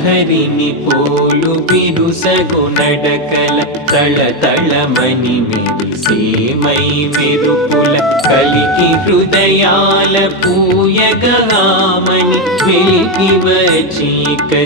హరిని పోలు బిరుసగు నడకల తళతళమని మెరిసేమై మెరుపుల కలికి హృదయాల పూయగామని వెలికి వచ్చి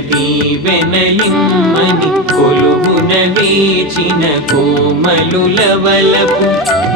దీవెనలిమ్మని కొలువున వేచిన కోమలుల వలపు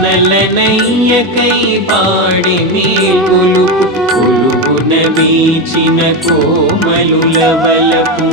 నలనయ్యకై పాడి మేల్కొలుపు కొలువున వీచిన కోమలుల వలపు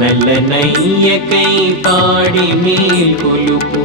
నల్లనయ్యకై పాడి మేల్కొలుపు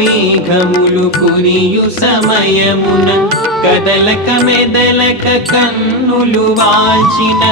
మేఘములు కురియు సమయమున కదలక మెదలక కన్నులు వాల్చిన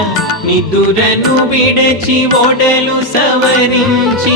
నిదురను విడచి ఒడలు సవరించి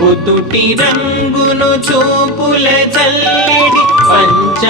పొద్దుటి రంగును చూపుల చల్లిడి పంచాననమైరారా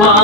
మా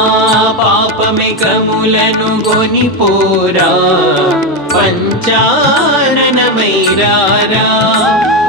పాపమికములను గొనిపోరా పంచాననమైరారా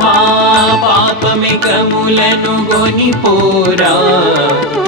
మా పాపమికములను గొనిపోరా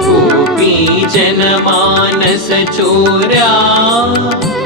గోపీ జనమానస చోరా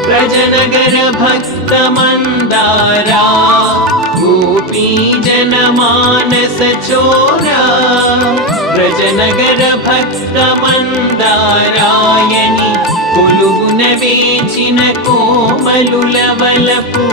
ప్రజనగర భక్త మందారా గోపీ జనమానస చోరా ప్రజనగర భక్త మందారాయని కొలువున వేచిన కోమలుల వలపు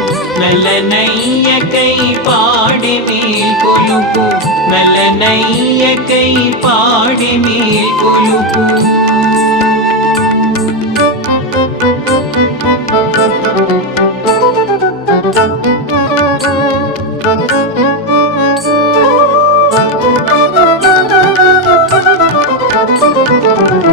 నల్లనయ్యకై పాడి మేల్కొలుపు నల్లనయ్యకై పాడి మేల్కొలుపు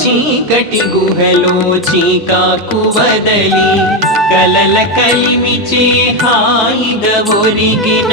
చీకటి గుహలో చీకాకు వదలి కలల కలిమిచే హాయిగా ఒరిగిన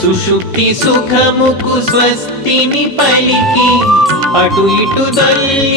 సుషుప్తి సుఖముకు స్వస్తిని పలికి అటు ఇటు దొల్లి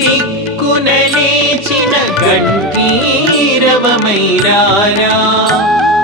దిక్కున లేచిన కంఠీరవమైరారా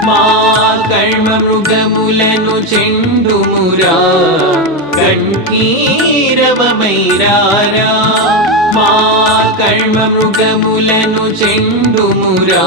మా కర్మ మృగములను చెండుమురా కంఠీరవమైరారా మా కర్మ మృగములను చెండుమురా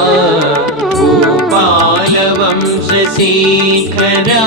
గోపాల వంశశేఖరా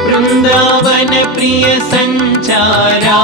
బృందావన ప్రియ సంచారా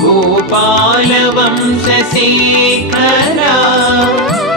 గోపాల వంశశేఖరా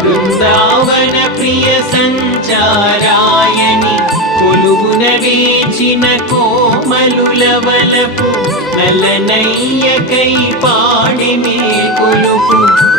బృందావన ప్రియ సంచారాయని కొలువున వేచిన కోమలుల వలపు నల్లనయ్యకై పాడి మేల్కొలుపు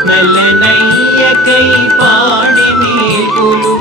నల్లనయ్యకై పాడి మేల్కొలుపు